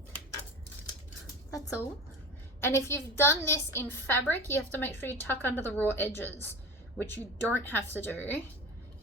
That's all. And if you've done this in fabric, you have to make sure you tuck under the raw edges, which you don't have to do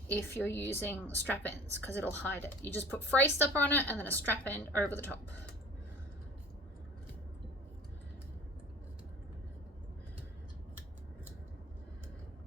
if you're using strap ends, because it'll hide it. You just put fray stopper on it and then a strap end over the top.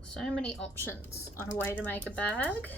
So many options on a way to make a bag.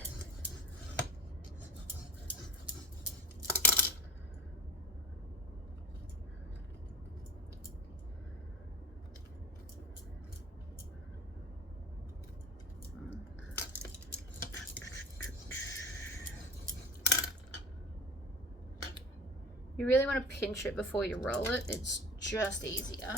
You really want to pinch it before you roll it. It's just easier.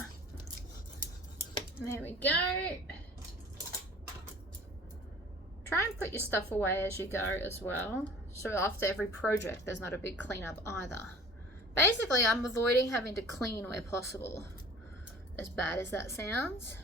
There we go. Try and put your stuff away as you go as well. So after every project, there's not a big cleanup either. Basically, I'm avoiding having to clean where possible. As bad as that sounds.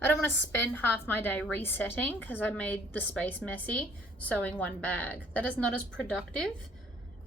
I don't want to spend half my day resetting because I made the space messy sewing one bag. That is not as productive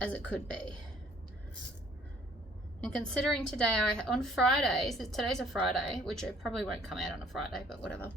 as it could be. And considering today, on Fridays, today's a Friday, which it probably won't come out on a Friday, but whatever.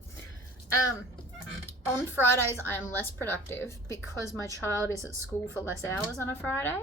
On Fridays, I am less productive because my child is at school for less hours on a Friday.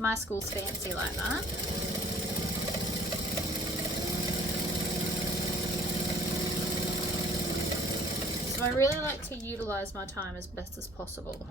My school's fancy like that. So I really like to utilize my time as best as possible.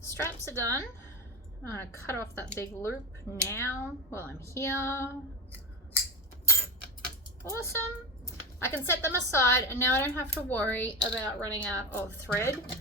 Straps are done. I'm going to cut off that big loop now while I'm here. Awesome. I can set them aside and now I don't have to worry about running out of thread.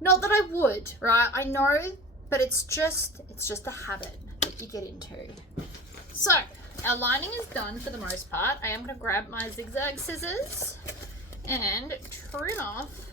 Not that I would, right? I know, but it's just a habit that you get into. So our lining is done for the most part. I am going to grab my zigzag scissors and trim off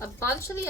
a bunch of the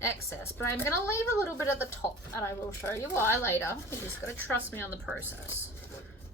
excess, but I'm going to leave a little bit at the top and I will show you why later. You just got to trust me on the process.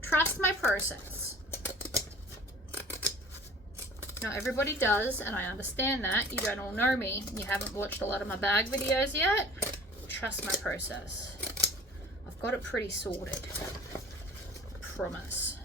Trust my process. Not everybody does, and I understand that. You don't all know me. You haven't watched a lot of my bag videos yet. Trust my process. I've got it pretty sorted. I promise.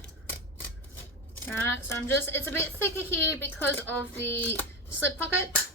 Alright, so it's a bit thicker here because of the slip pocket.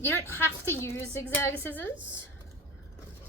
You don't have to use zigzag scissors.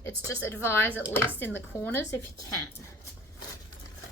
It's just advised, at least in the corners, if you can.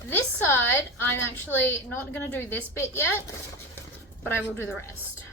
This side, I'm actually not going to do this bit yet, but I will do the rest.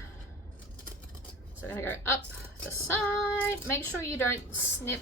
So I'm going to go up the side. Make sure you don't snip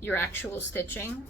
your actual stitching.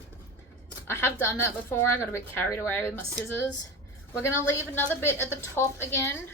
I have done that before. I got a bit carried away with my scissors. We're going to leave another bit at the top again.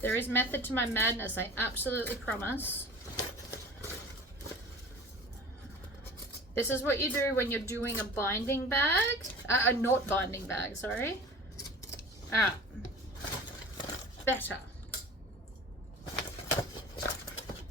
There is method to my madness, I absolutely promise. This is what you do when you're doing a binding bag. A not binding bag, sorry. Ah, better.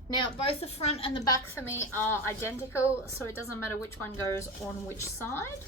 Now, both the front and the back for me are identical, so it doesn't matter which one goes on which side.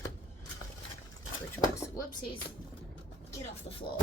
Which works. Whoopsies. Get off the floor.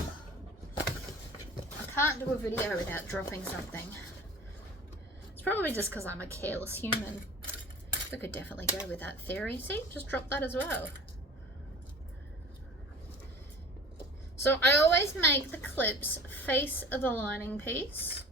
Can't do a video without dropping something. It's probably just because I'm a careless human. We could definitely go with that theory. See, just drop that as well. So I always make the clips face the lining piece.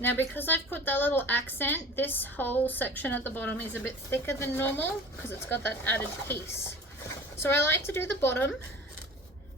Now because I've put that little accent, this whole section at the bottom is a bit thicker than normal because it's got that added piece. So I like to do the bottom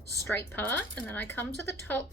straight part and then I come to the top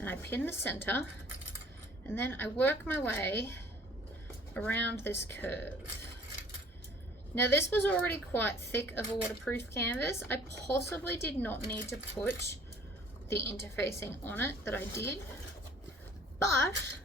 and I pin the center and then I work my way around this curve. Now this was already quite thick of a waterproof canvas. I possibly did not need to put the interfacing on it that I did, but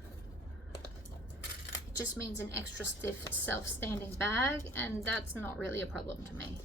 it just means an extra stiff self-standing bag and that's not really a problem to me.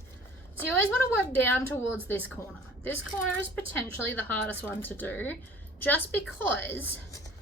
So you always want to work down towards this corner. This corner is potentially the hardest one to do just because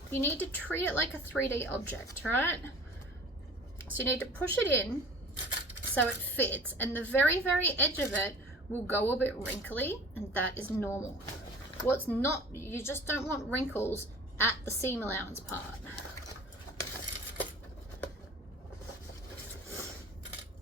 you need to treat it like a 3D object, right? So you need to push it in, so it fits, and the very, very edge of it will go a bit wrinkly, and that is normal. What's not, you just don't want wrinkles at the seam allowance part.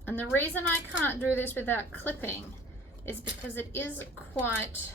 And the reason I can't do this without clipping is because it is quite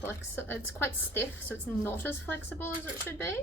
flexible. It's quite stiff, so it's not as flexible as it should be.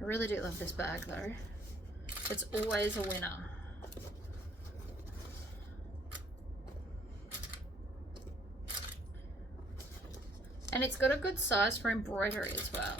I really do love this bag though. It's always a winner. And it's got a good size for embroidery as well.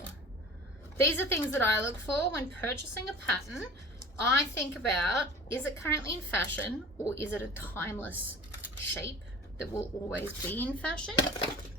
These are things that I look for when purchasing a pattern. I think about, is it currently in fashion, or is it a timeless shape that will always be in fashion?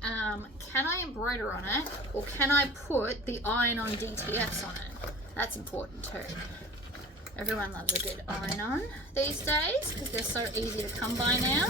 Can I embroider on it, or can I put the iron-on DTFs on it? That's important too. Everyone loves a good iron-on these days because they're so easy to come by now.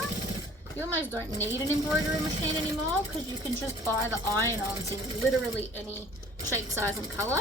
You almost don't need an embroidery machine anymore because you can just buy the iron-ons in literally any shape, size and color.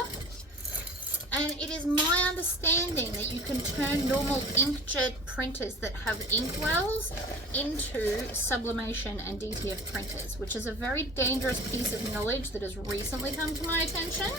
And it is my understanding that you can turn normal inkjet printers that have ink wells into sublimation and DTF printers, which is a very dangerous piece of knowledge that has recently come to my attention.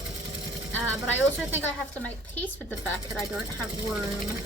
But I also think I have to make peace with the fact that I don't have room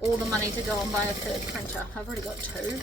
or the money to go and buy a third printer. I've already got 2.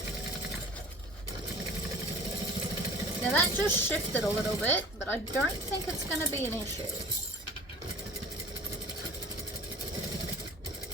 Now that just shifted a little bit, but I don't think it's going to be an issue.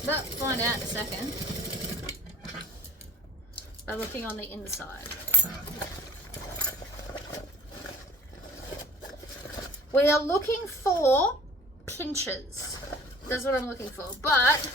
But find out in a second by looking on the inside. We are looking for pinches. That's what I'm looking for, but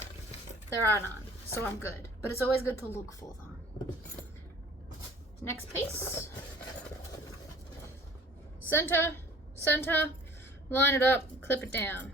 there are none, so I'm good. But it's always good to look for them. Next piece. Center, center, line it up, clip it down.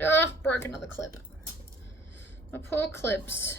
Oh, broke another clip. My poor clips.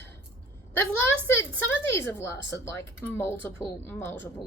They've lasted, some of these have lasted like multiple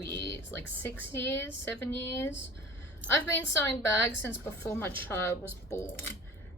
years, like 6 years, 7 years. I've been sewing bags since before my child was born.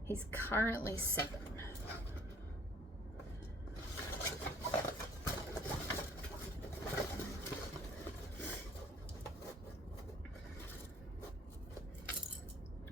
He's currently 7.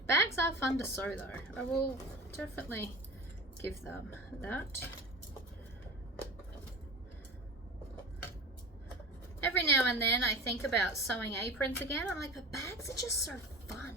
Bags are fun to sew though. I will definitely give them that. Every now and then I think about sewing aprons again. I'm like, but bags are just so fun.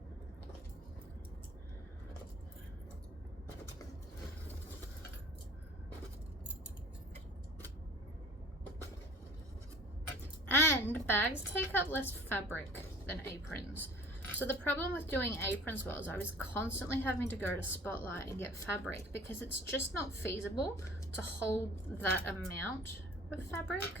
And bags take up less fabric than aprons. So the problem with doing aprons was I was constantly having to go to Spotlight and get fabric because it's just not feasible to hold that amount of fabric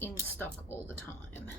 in stock all the time.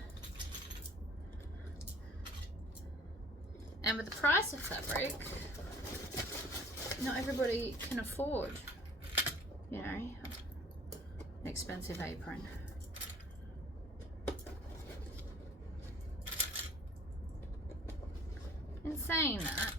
And with the price of fabric, not everybody can afford, you know, an expensive apron. In saying that,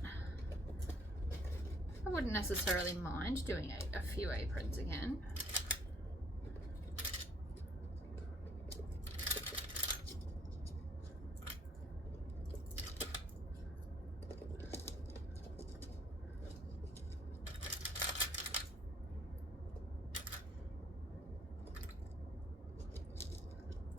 I wouldn't necessarily mind doing a few aprons again.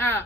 Alright,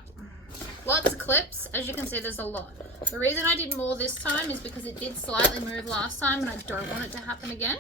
lots of clips. As you can see, there's a lot. The reason I did more this time is because it did slightly move last time and I don't want it to happen again.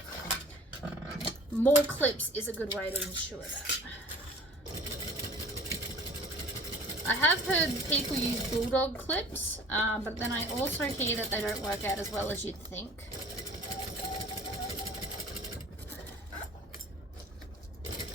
More clips is a good way to ensure that. I have heard people use bulldog clips, but then I also hear that they don't work out as well as you'd think.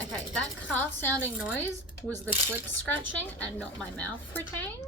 Okay, that car sounding noise was the clip scratching and not my mouth retained.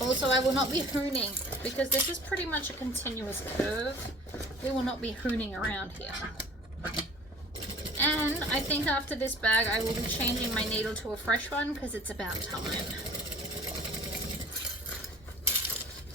Also, I will not be hooning because this is pretty much a continuous curve. We will not be hooning around here. And I think after this bag I will be changing my needle to a fresh one because it's about time.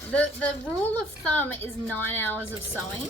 The rule of thumb is 9 hours of sewing.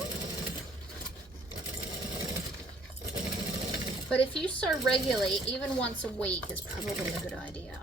But if you sew regularly, even once a week is probably a good idea.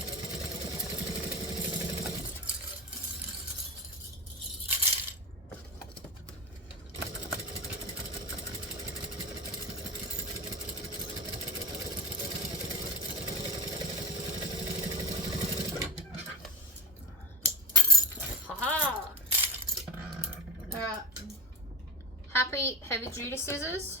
Happy heavy duty scissors,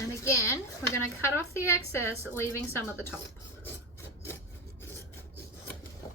and again we're going to cut off the excess, leaving some at the top.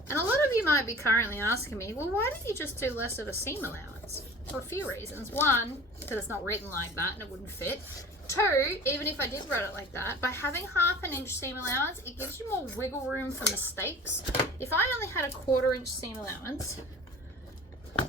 And a lot of you might be currently asking me, well, why did you just do less of a seam allowance? For a few reasons. One, because it's not written like that and it wouldn't fit. Two, even if I did write it like that, by having 1/2 inch seam allowance, it gives you more wiggle room for mistakes. If I only had a 1/4 inch seam allowance,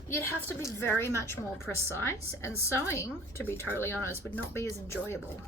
you'd have to be very much more precise, and sewing, to be totally honest, would not be as enjoyable.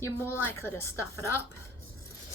You're more likely to stuff it up.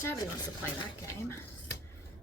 Nobody wants to play that game.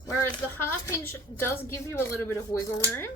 Whereas the 1/2 inch does give you a little bit of wiggle room.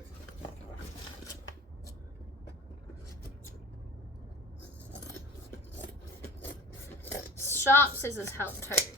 Sharp scissors help too.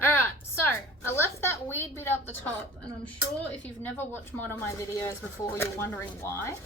Alright, so I left that weird bit up the top, and I'm sure if you've never watched one of my videos before, you're wondering why.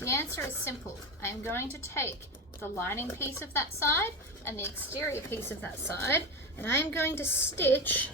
The answer is simple. I am going to take the lining piece of that side and the exterior piece of that side, and I am going to stitch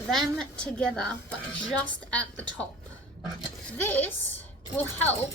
them together, but just at the top. This will help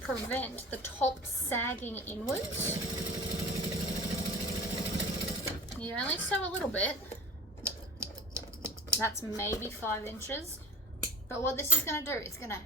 prevent the top sagging inwards. You only sew a little bit. That's maybe 5 inches. But what this is going to do, it's going to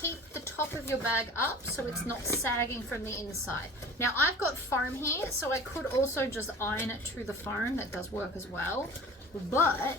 keep the top of your bag up so it's not sagging from the inside. Now I've got foam here, so I could also just iron it to the foam. That does work as well. But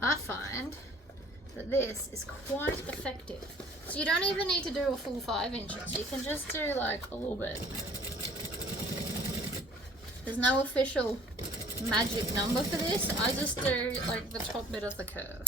I find that this is quite effective. So you don't even need to do a full 5 inches. You can just do like a little bit. There's no official magic number for this. I just do like the top bit of the curve.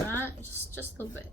Right? Just a little bit.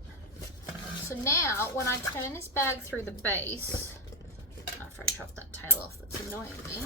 So now when I turn this bag through the base, after I chop that tail off that's annoying me,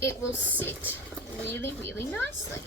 it will sit really, really nicely.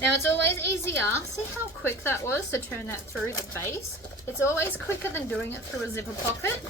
Now it's always easier, see how quick that was to turn that through the base? It's always quicker than doing it through a zipper pocket.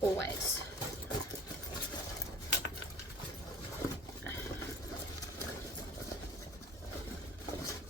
Always.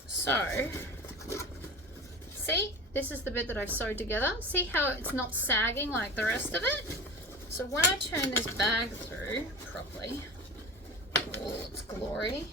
So, see, this is the bit that I've sewed together. See how it's not sagging like the rest of it? So when I turn this bag through properly, all its glory.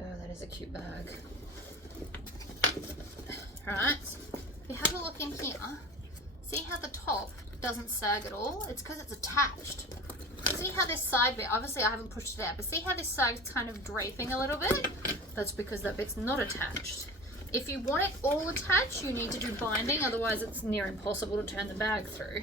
Oh, that is a cute bag. Alright, if you have a look in here, see how the top doesn't sag at all? It's because it's attached. See how this side bit, obviously I haven't pushed it out, but see how this side's kind of draping a little bit? That's because that bit's not attached. If you want it all attached, you need to do binding, otherwise it's near impossible to turn the bag through.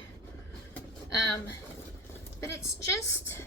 But it's just,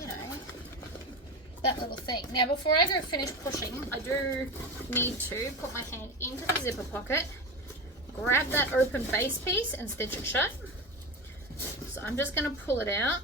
you know, that little thing. Now before I go finish pushing, I do need to put my hand into the zipper pocket, grab that open base piece and stitch it shut. So I'm just going to pull it out.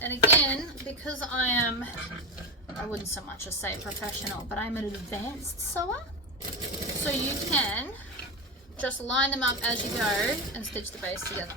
And again, because I wouldn't so much as say professional, but I'm an advanced sewer. So you can just line them up as you go and stitch the base together.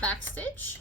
Back stitch.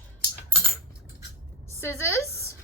Scissors.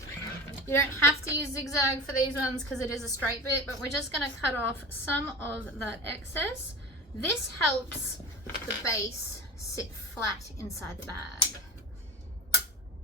You don't have to use zigzag for these ones because it is a straight bit, but we're just going to cut off some of that excess. This helps the base sit flat inside the bag.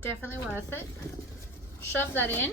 Definitely worth it. Shove that in.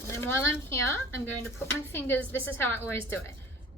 And then while I'm here, I'm going to put my fingers, this is how I always do it,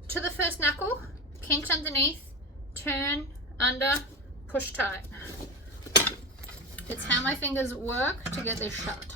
to the first knuckle, pinch underneath, turn, under, push tight. It's how my fingers work to get this shut.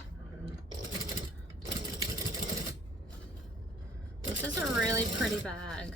This is a really pretty bag.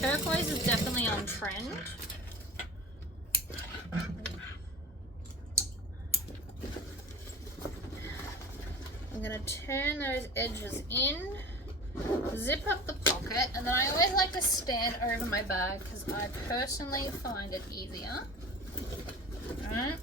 Turquoise is definitely on trend. I'm going to turn those edges in, zip up the pocket, and then I always like to stand over my bag because I personally find it easier. Alright,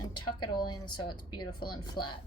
and tuck it all in so it's beautiful and flat.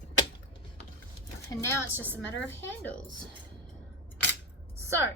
And now it's just a matter of handles. So,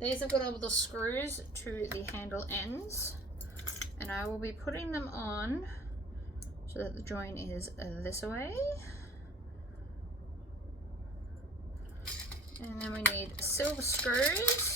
these have got all the screws to the handle ends, and I will be putting them on so that the join is this way. And then we need silver screws.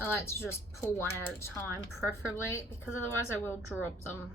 I like to just pull one at a time, preferably, because otherwise I will drop them.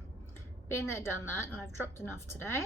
Been there, done that, and I've dropped enough today.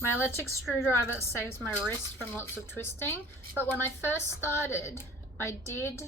My electric screwdriver saves my wrist from lots of twisting, but when I first started, I did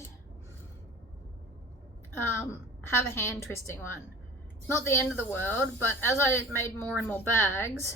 have a hand twisting one. It's not the end of the world, but as I made more and more bags,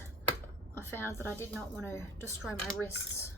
I found that I did not want to destroy my wrists.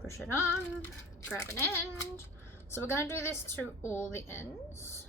Push it on, grab an end. So we're going to do this to all the ends.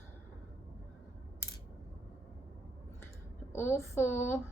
All four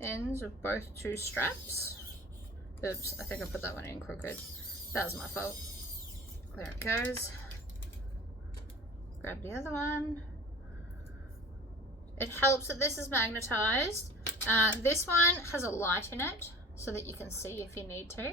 ends of both two straps. Oops, I think I put that one in crooked. That was my fault. There it goes. Grab the other one. It helps that this is magnetized. This one has a light in it so that you can see if you need to.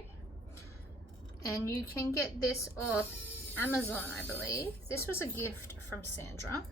And you can get this off Amazon, I believe. This was a gift from Sandra.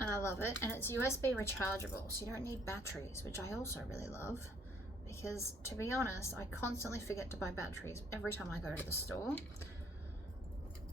And I love it, and it's USB rechargeable, so you don't need batteries, which I also really love, because to be honest, I constantly forget to buy batteries every time I go to the store.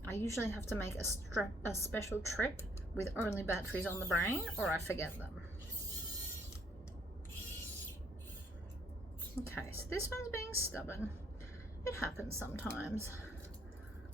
I usually have to make a special trip with only batteries on the brain, or I forget them. Okay, so this one's being stubborn. It happens sometimes.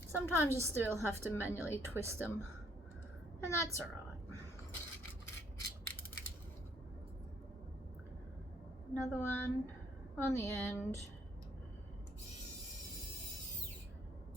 Sometimes you still have to manually twist them, and that's alright. Another one on the end.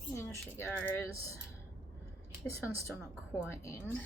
In she goes. This one's still not quite in.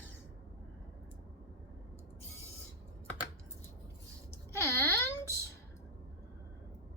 And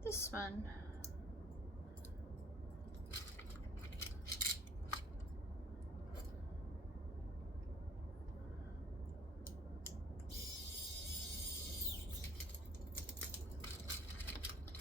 this one.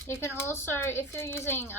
You can also, if you're using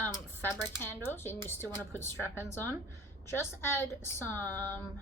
fabric handles and you still want to put strap ends on, just add some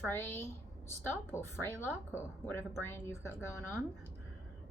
fray stop or fray lock or whatever brand you've got going on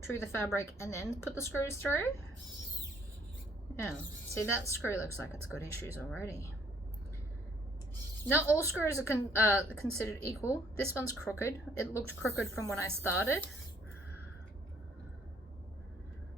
to the fabric and then put the screws through. Yeah, see, that screw looks like it's got issues already. Not all screws are considered equal. This one's crooked. It looked crooked from when I started.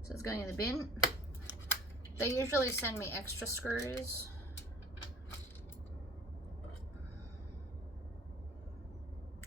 So it's going in the bin. They usually send me extra screws.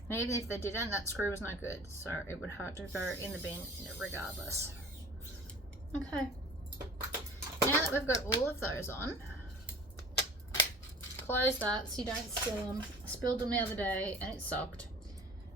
And even if they didn't, that screw was no good. So it would have to go in the bin regardless. Okay. Now that we've got all of those on, close that so you don't spill them. I spilled them the other day and it sucked.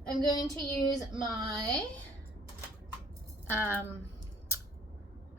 I'm going to use my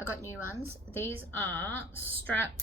I got new ones. These are strap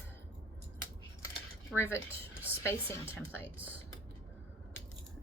rivet spacing templates.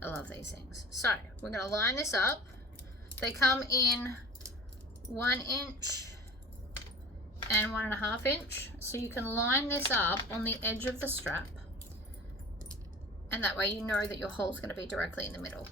I love these things. So we're going to line this up. They come in 1 inch and 1.5 inch. So you can line this up on the edge of the strap. And that way you know that your hole's going to be directly in the middle.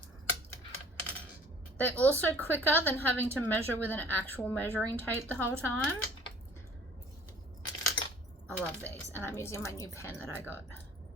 They're also quicker than having to measure with an actual measuring tape the whole time. I love these, and I'm using my new pen that I got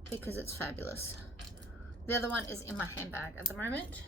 because it's fabulous. The other one is in my handbag at the moment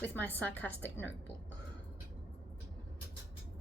with my sarcastic notebook.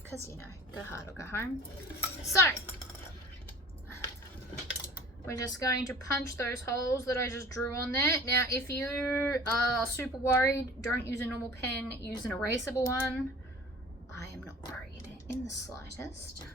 because, you know, go hard or go home. So, we're just going to punch those holes that I just drew on there. Now, if you are super worried, don't use a normal pen, use an erasable one. I am not worried in the slightest.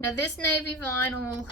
Now, this navy vinyl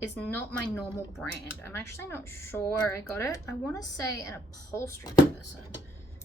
is not my normal brand. I'm actually not sure where I got it. I want to say an upholstery person,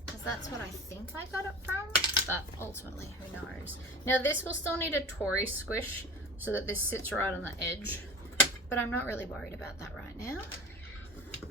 because that's what I think I got it from, but ultimately, who knows. Now, this will still need a Tory squish so that this sits right on the edge, but I'm not really worried about that right now.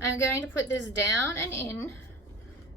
I'm going to put this down and in,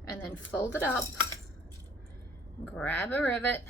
and then fold it up, grab a rivet,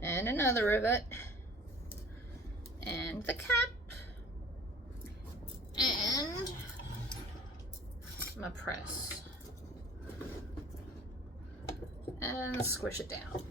and another rivet, and the cap, and my press, and squish it down.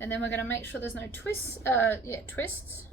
And then we're going to make sure there's no twists. Twists.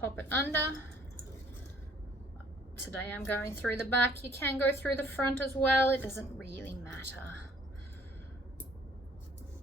Pop it under. Today I'm going through the back. You can go through the front as well. It doesn't really matter.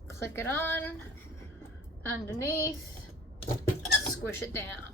Click it on. Underneath. Squish it down.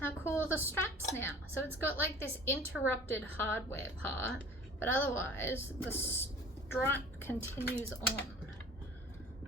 How cool are the straps now? So it's got like this interrupted hardware part, but otherwise the stripe continues on.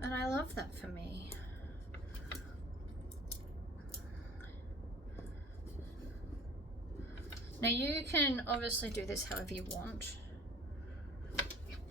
And I love that for me. Now you can obviously do this however you want.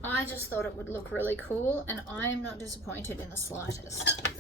I just thought it would look really cool, and I am not disappointed in the slightest.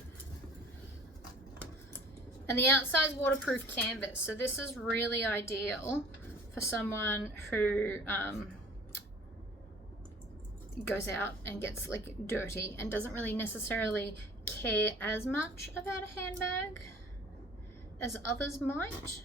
And the outside's waterproof canvas, so this is really ideal for someone who goes out and gets like dirty and doesn't really necessarily care as much about a handbag as others might.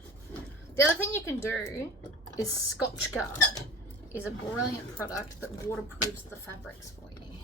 The other thing you can do is Scotchgard is a brilliant product that waterproofs the fabrics for you.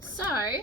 So,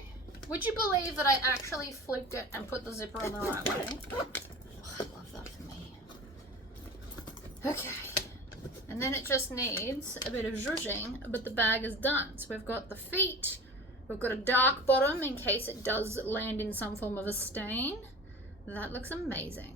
would you believe that I actually flipped it and put the zipper on the right way? Oh, I love that for me. Okay. And then it just needs a bit of zhuzhing, but the bag is done. So we've got the feet, we've got a dark bottom in case it does land in some form of a stain. That looks amazing.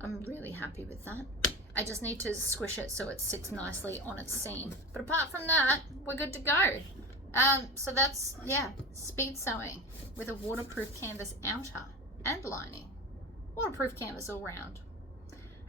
I'm really happy with that. I just need to squish it so it sits nicely on its seam. But apart from that, we're good to go. So that's, yeah, speed sewing with a waterproof canvas outer and lining. Waterproof canvas all round.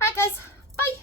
Alright guys, bye!